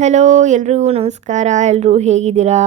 Hello ಎಲ್ರಿಗೂ ನಮಸ್ಕಾರ. ಎಲ್ಲರೂ ಹೇಗಿದ್ದೀರಾ?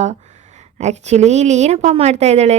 ಆ್ಯಕ್ಚುಲಿ ಇಲ್ಲಿ ಏನಪ್ಪ ಮಾಡ್ತಾ ಇದ್ದಾಳೆ,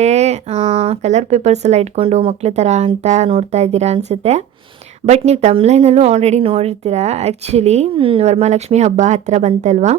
ಕಲರ್ ಪೇಪರ್ಸ್ ಎಲ್ಲ ಇಟ್ಕೊಂಡು ಮಕ್ಳ ಥರ ಅಂತ ನೋಡ್ತಾ ಇದ್ದೀರಾ ಅನಿಸುತ್ತೆ. ಬಟ್ ನೀವು ತಮ್ಲೈನಲ್ಲೂ ಆಲ್ರೆಡಿ ನೋಡಿರ್ತೀರಾ. ಆ್ಯಕ್ಚುಲಿ ವರಮಹಾಲಕ್ಷ್ಮಿ ಹಬ್ಬ ಹತ್ತಿರ ಬಂತಲ್ವಾ,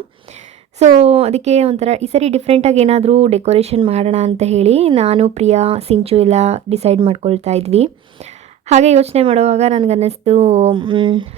ಸೊ ಅದಕ್ಕೆ ಒಂಥರ ಈ ಸರಿ ಡಿಫ್ರೆಂಟಾಗಿ ಏನಾದರೂ ಡೆಕೋರೇಷನ್ ಮಾಡೋಣ ಅಂತ ಹೇಳಿ ನಾನು, ಪ್ರಿಯಾ, ಸಿಂಚು ಎಲ್ಲ ಡಿಸೈಡ್ ಮಾಡ್ಕೊಳ್ತಾ ಇದ್ವಿ. ಹಾಗೆ ಯೋಚನೆ ಮಾಡುವಾಗ ನನಗನ್ನಿಸ್ತು,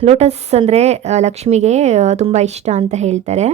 ಲೋಟಸ್ ಅಂದರೆ ಲಕ್ಷ್ಮಿಗೆ ತುಂಬ ಇಷ್ಟ ಅಂತ ಹೇಳ್ತಾರೆ.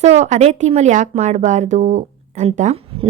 ಸೊ ಅದೇ ಥೀಮಲ್ಲಿ ಯಾಕೆ ಮಾಡಬಾರ್ದು ಅಂತ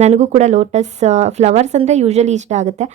ನನಗೂ ಕೂಡ ಲೋಟಸ್ ಫ್ಲವರ್ಸ್ ಅಂದರೆ ಯೂಶ್ವಲಿ ಇಷ್ಟ ಆಗುತ್ತೆ.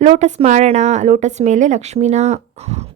ಲೋಟಸ್ ಮಾಡೋಣ, ಲೋಟಸ್ ಮೇಲೆ ಲಕ್ಷ್ಮಿನ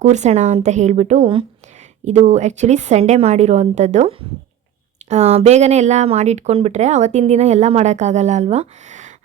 ಕೂರಿಸೋಣ ಅಂತ ಹೇಳಿಬಿಟ್ಟು, ಇದು ಆ್ಯಕ್ಚುಲಿ ಸಂಡೇ ಮಾಡಿರೋ ಅಂಥದ್ದು. ಬೇಗನೆ ಎಲ್ಲ ಮಾಡಿಟ್ಕೊಂಡ್ಬಿಟ್ರೆ ಅವತ್ತಿನ ದಿನ ಎಲ್ಲ ಮಾಡೋಕ್ಕಾಗಲ್ಲ ಅಲ್ವಾ,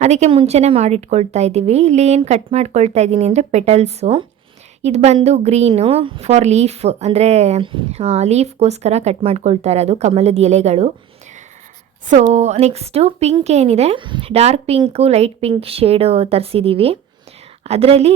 ಅದಕ್ಕೆ ಮುಂಚೆನೇ ಮಾಡಿಟ್ಕೊಳ್ತಾ ಇದ್ದೀವಿ. ಇಲ್ಲಿ ಏನು ಕಟ್ ಮಾಡ್ಕೊಳ್ತಾ ಇದ್ದೀನಿ ಅಂದರೆ ಪೆಟಲ್ಸು. ಇದು ಬಂದು ಗ್ರೀನು ಫಾರ್ ಲೀಫ್, ಅಂದರೆ ಲೀಫ್ಗೋಸ್ಕರ ಕಟ್ ಮಾಡ್ಕೊಳ್ತಾ ಇರೋದು, ಕಮಲದ ಎಲೆಗಳು. ಸೊ ನೆಕ್ಸ್ಟು ಪಿಂಕ್ ಏನಿದೆ, dark pink light pink shade ತರಿಸಿದ್ದೀವಿ. ಅದರಲ್ಲಿ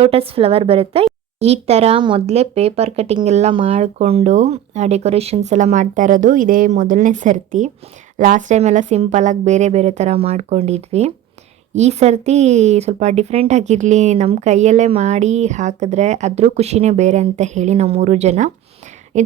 ಲೋಟಸ್ ಫ್ಲವರ್ ಬರುತ್ತೆ. ಈ ಥರ ಮೊದಲೇ ಪೇಪರ್ ಕಟ್ಟಿಂಗ್ ಎಲ್ಲ ಮಾಡಿಕೊಂಡು ಡೆಕೋರೇಷನ್ಸ್ ಎಲ್ಲ ಮಾಡ್ತಾ ಇರೋದು ಇದೇ ಮೊದಲನೇ ಸರ್ತಿ. ಲಾಸ್ಟ್ ಟೈಮ್ ಎಲ್ಲ ಸಿಂಪಲಾಗಿ ಬೇರೆ ಬೇರೆ ಥರ ಮಾಡ್ಕೊಂಡಿದ್ವಿ. ಈ ಸರ್ತಿ ಸ್ವಲ್ಪ ಡಿಫ್ರೆಂಟಾಗಿರಲಿ, ನಮ್ಮ ಕೈಯಲ್ಲೇ ಮಾಡಿ ಹಾಕಿದ್ರೆ ಅದ್ರ ಖುಷಿನೇ ಬೇರೆ ಅಂತ ಹೇಳಿ ನಾವು 3 ಜನ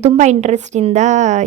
ತುಂಬ ಇಂಟ್ರೆಸ್ಟಿಂದ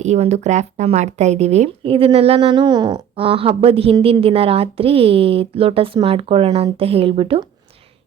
ಈ ಒಂದು ಕ್ರಾಫ್ಟ್ನ ಮಾಡ್ತಾಯಿದ್ದೀವಿ. ಇದನ್ನೆಲ್ಲ ನಾನು ಹಬ್ಬದ ಹಿಂದಿನ ದಿನ ರಾತ್ರಿ ಲೋಟಸ್ ಮಾಡ್ಕೊಳ್ಳೋಣ ಅಂತ ಹೇಳಿಬಿಟ್ಟು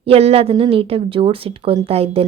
ಎಲ್ಲದನ್ನು ನೀಟಾಗಿ ಜೋಡಿಸಿಟ್ಕೊತಾ ಇದ್ದೆ.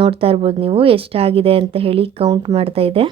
ನೋಡ್ತಾ ಇರ್ಬೋದು ನೀವು ಎಷ್ಟಾಗಿದೆ ಅಂತ ಹೇಳಿ ಕೌಂಟ್ ಮಾಡ್ತಾಯಿದ್ದೆ.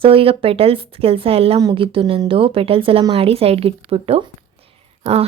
ಸೊ ಈಗ ಪೆಟಲ್ಸ್ ಕೆಲಸ ಎಲ್ಲ ಮುಗೀತು. ನಂದು ಪೆಟಲ್ಸ್ ಎಲ್ಲ ಮಾಡಿ ಸೈಡ್ಗೆ ಇಟ್ಬಿಟ್ಟು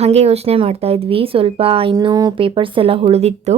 ಹಾಗೆ ಯೋಚನೆ ಮಾಡ್ತಾಯಿದ್ವಿ. ಸ್ವಲ್ಪ ಇನ್ನೂ ಪೇಪರ್ಸ್ ಎಲ್ಲ ಉಳಿದಿತ್ತು,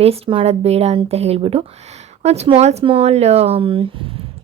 ವೇಸ್ಟ್ ಮಾಡೋದು ಬೇಡ ಅಂತ ಹೇಳಿಬಿಟ್ಟು ಒಂದು ಸ್ಮಾಲ್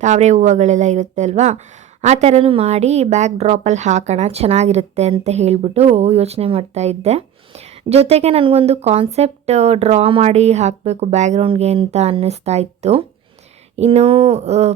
ತಾವರೆ ಹೂವುಗಳೆಲ್ಲ ಇರುತ್ತೆ ಅಲ್ವಾ, ಆ ಥರನೂ ಮಾಡಿ ಬ್ಯಾಕ್ ಡ್ರಾಪಲ್ಲಿ ಹಾಕೋಣ, ಚೆನ್ನಾಗಿರುತ್ತೆ ಅಂತ ಹೇಳಿಬಿಟ್ಟು ಯೋಚನೆ ಮಾಡ್ತಾಯಿದ್ದೆ. ಜೊತೆಗೆ ನನಗೊಂದು ಕಾನ್ಸೆಪ್ಟ್ ಡ್ರಾ ಮಾಡಿ ಹಾಕಬೇಕು ಬ್ಯಾಕ್ಗ್ರೌಂಡ್ಗೆ ಅಂತ ಅನ್ನಿಸ್ತಾ ಇತ್ತು. ಇನ್ನು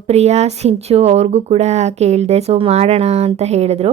ಪ್ರಿಯಾ, ಸಿಂಚು ಅವ್ರಿಗೂ ಕೂಡ ಕೇಳಿದೆ, ಸೊ ಮಾಡೋಣ ಅಂತ ಹೇಳಿದ್ರು.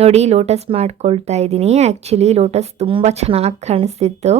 ನೋಡಿ ಲೋಟಸ್ ಮಾಡ್ಕೊಳ್ತಾ ಇದ್ದೀನಿ. ಆ್ಯಕ್ಚುಲಿ ಲೋಟಸ್ ತುಂಬ ಚೆನ್ನಾಗಿ ಕಾಣಿಸ್ತಿತ್ತು.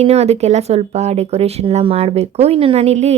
ಇನ್ನು ಅದಕ್ಕೆಲ್ಲ ಸ್ವಲ್ಪ ಡೆಕೋರೇಷನ್ ಎಲ್ಲ ಮಾಡಬೇಕು. ಇನ್ನು ನಾನಿಲ್ಲಿ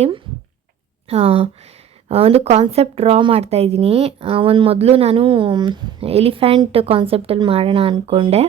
ಒಂದು ಕಾನ್ಸೆಪ್ಟ್ ಡ್ರಾ ಮಾಡ್ತಾಯಿದ್ದೀನಿ. ಮೊದಲು ನಾನು ಎಲಿಫ್ಯಾಂಟ್ ಕಾನ್ಸೆಪ್ಟಲ್ಲಿ ಮಾಡೋಣ ಅಂದ್ಕೊಂಡೆ,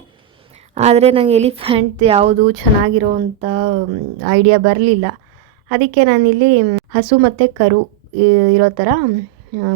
ಆದರೆ ನನಗೆ ಎಲಿಫ್ಯಾಂಟ್ ಯಾವುದು ಚೆನ್ನಾಗಿರೋವಂಥ ಐಡಿಯಾ ಬರಲಿಲ್ಲ. ಅದಕ್ಕೆ ನಾನಿಲ್ಲಿ ಹಸು ಮತ್ತು ಕರು ಇರೋ ಥರ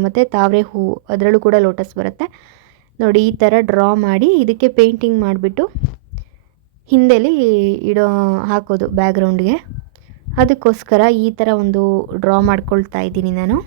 ಮತ್ತು ತಾವರೆ ಹೂವು, ಅದರಲ್ಲೂ ಕೂಡ ಲೋಟಸ್ ಬರುತ್ತೆ ನೋಡಿ, ಈ ಥರ ಡ್ರಾ ಮಾಡಿ ಇದಕ್ಕೆ ಪೇಂಟಿಂಗ್ ಮಾಡಿಬಿಟ್ಟು ಹಿಂದೆಲಿ ಹಾಕೋದು ಬ್ಯಾಕ್ಗ್ರೌಂಡ್ಗೆ. ಅದಕ್ಕೋಸ್ಕರ ಈ ಥರ ಒಂದು ಡ್ರಾ ಮಾಡ್ಕೊಳ್ತಾ ಇದ್ದೀನಿ ನಾನು.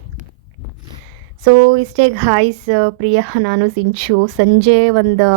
ಸೊ ಇಷ್ಟೇ ಗಾಯ್ಸ್, ಪ್ರಿಯಾ, ನಾನು, ಸಿಂಚು ಸಂಜೆ ಒಂದು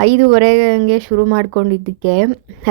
5:30 ಹಂಗೆ ಶುರು ಮಾಡ್ಕೊಂಡಿದ್ದಕ್ಕೆ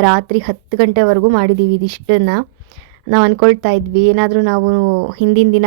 ರಾತ್ರಿ 10 ಗಂಟೆವರೆಗೂ ಮಾಡಿದ್ದೀವಿ. ಇದಿಷ್ಟನ್ನು ನಾವು ಅಂದ್ಕೊಳ್ತಾ ಇದ್ವಿ, ಏನಾದರೂ ನಾವು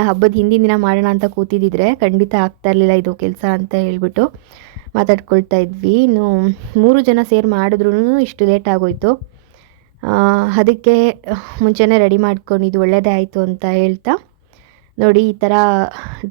ಹಬ್ಬದ ಹಿಂದಿನ ದಿನ ಮಾಡೋಣ ಅಂತ ಕೂತಿದ್ದಿದ್ರೆ ಖಂಡಿತ ಆಗ್ತಾ ಇರಲಿಲ್ಲ ಇದು ಕೆಲಸ ಅಂತ ಹೇಳ್ಬಿಟ್ಟು ಮಾತಾಡ್ಕೊಳ್ತಾ ಇದ್ವಿ. ಇನ್ನು 3 ಜನ ಸೇರಿ ಮಾಡಿದ್ರೂ ಇಷ್ಟು ಲೇಟ್ ಆಗೋಯಿತು. ಅದಕ್ಕೆ ಮುಂಚೆನೇ ರೆಡಿ ಮಾಡ್ಕೊಂಡಿದ್ದು ಒಳ್ಳೆಯದೇ ಆಯಿತು ಅಂತ ಹೇಳ್ತಾ ನೋಡಿ ಈ ಥರ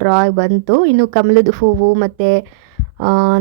ಡ್ರಾ ಬಂತು. ಇನ್ನು ಕಮಲದ ಹೂವು ಮತ್ತು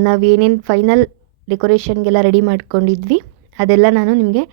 ನಾವೇನೇನು ಫೈನಲ್ ಡೆಕೋರೇಷನ್ಗೆಲ್ಲ ರೆಡಿ ಮಾಡ್ಕೊಂಡಿದ್ವಿ ಅದೆಲ್ಲ ನಾನು ನಿಮಗೆ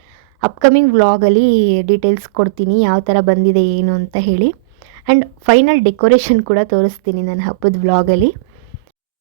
ಅಪ್ಕಮಿಂಗ್ ವ್ಲಾಗಲ್ಲಿ ಡೀಟೇಲ್ಸ್ ಕೊಡ್ತೀನಿ, ಯಾವ ಥರ ಬಂದಿದೆ ಏನು ಅಂತ ಹೇಳಿ. ಆ್ಯಂಡ್ ಫೈನಲ್ ಡೆಕೋರೇಷನ್ ಕೂಡ ತೋರಿಸ್ತೀನಿ ನನ್ನ ಹಬ್ಬದ ವ್ಲಾಗಲ್ಲಿ.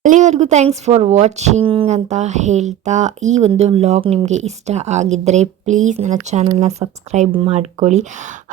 ಅಲ್ಲಿವರೆಗೂ ಥ್ಯಾಂಕ್ಸ್ ಫಾರ್ ವಾಚಿಂಗ್ ಅಂತ ಹೇಳ್ತಾ, ಈ ಒಂದು ವ್ಲಾಗ್ ನಿಮಗೆ ಇಷ್ಟ ಆಗಿದ್ದರೆ ಪ್ಲೀಸ್ ನನ್ನ ಚಾನಲ್ನ ಸಬ್ಸ್ಕ್ರೈಬ್ ಮಾಡ್ಕೊಳ್ಳಿ,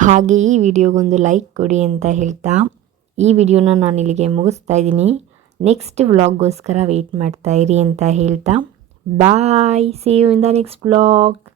ಹಾಗೆ ಈ ವಿಡಿಯೋಗೊಂದು ಲೈಕ್ ಕೊಡಿ ಅಂತ ಹೇಳ್ತಾ ಈ ವಿಡಿಯೋನ ನಾನು ಇಲ್ಲಿಗೆ ಮುಗಿಸ್ತಾ ಇದ್ದೀನಿ. ನೆಕ್ಸ್ಟ್ ವ್ಲಾಗ್ಗೋಸ್ಕರ ವೆಯ್ಟ್ ಮಾಡ್ತಾಯಿರಿ ಅಂತ ಹೇಳ್ತಾ bye, see you in the next vlog.